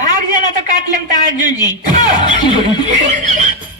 भाग जाना तो काट लेम ताजू जी।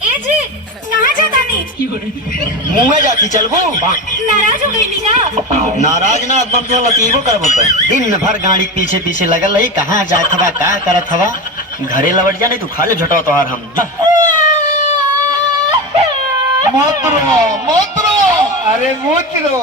ए जी कहाँ जाता नहीं? मुँह में जाती चलबो। नाराज हो गई नी का? नाराज ना बम तो लतीबो करबो। दिन भर गाड़ी पीछे पीछे लगल रही, कहाँ जात हवा का करत हवा, घरे लौट जा नहीं तू खाली झटो तोहार हम। मत रो अरे मत रो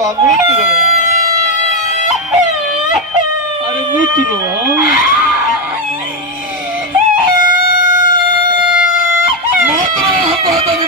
अरे मित्रो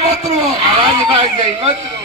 मत रो आवाज भाग जाई मत रो।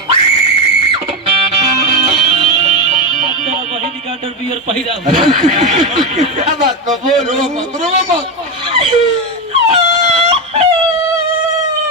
बहन का अंडर बियर पहिरा। क्या बात को बोलो मत रो मत।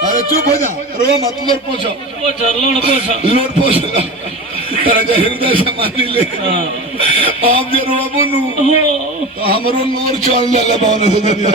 अरे चुप हो जा रो मत लोट पूछो लोट पूछो तेरा हृदय से मान ले। आप जो रो बोलू तो हमरो लोर चल जाला बावने से दुनिया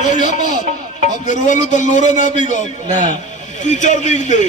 अरे ये बात अब जो रोलू तो लोरे ना भी गो ना टीचर दिख दे।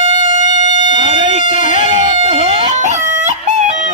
अरे काहे रोत हो?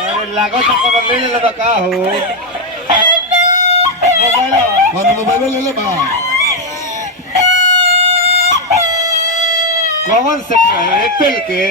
अरे लागो तो कोनो ले ले का हो मोबाइल ले ले बा कौन से एप्पल के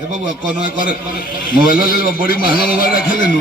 ए बाबू कोनो करे मोबाइल ले ले बड़ी महंगा मोबाइल रख ले नु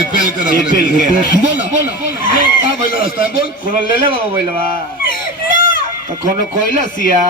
एप्पल के बोला का बोल रास्ता है बोल कोनो ले ले मोबाइल बा तो कोनो कोइला सिया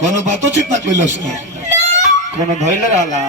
कोनो बातो चित ना कोइला सिया कोनो धइले रहला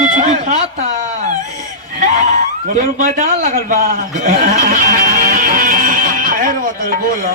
कुछ भी खाता तोर मैदान लगल बा। खैर मत बोला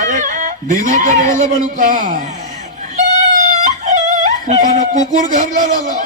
अरे दिनो करे वाला बड़ू का कोनो कुकुर घर ला रहा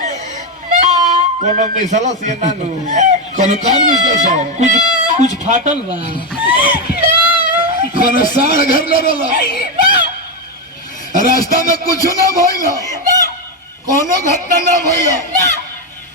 कोनो मिसला से नानू कोनो कान मिसला से कुछ फाटल बा। कोनो साड़ घर ला रहा रास्ता में कुछ ना भइल कोनो घटना ना भइल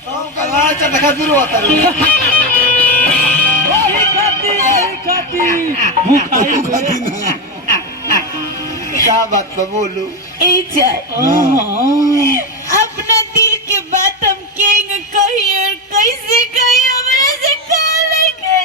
सब कला चटका शुरू होता रे खाती खाती ना क्या बात तो बोलू ए जाए अपना दिल के बात हम केंगे कही और कैसे कही हमरा से काले के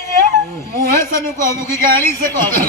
मुंह से नु कहबो कि गाड़ी से कहबो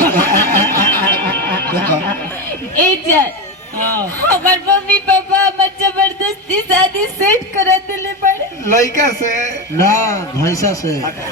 ए जाए हमार मम्मी पापा हमर जबरदस्ती शादी सेट करा दिले बड़े लड़का से ना भैंसा से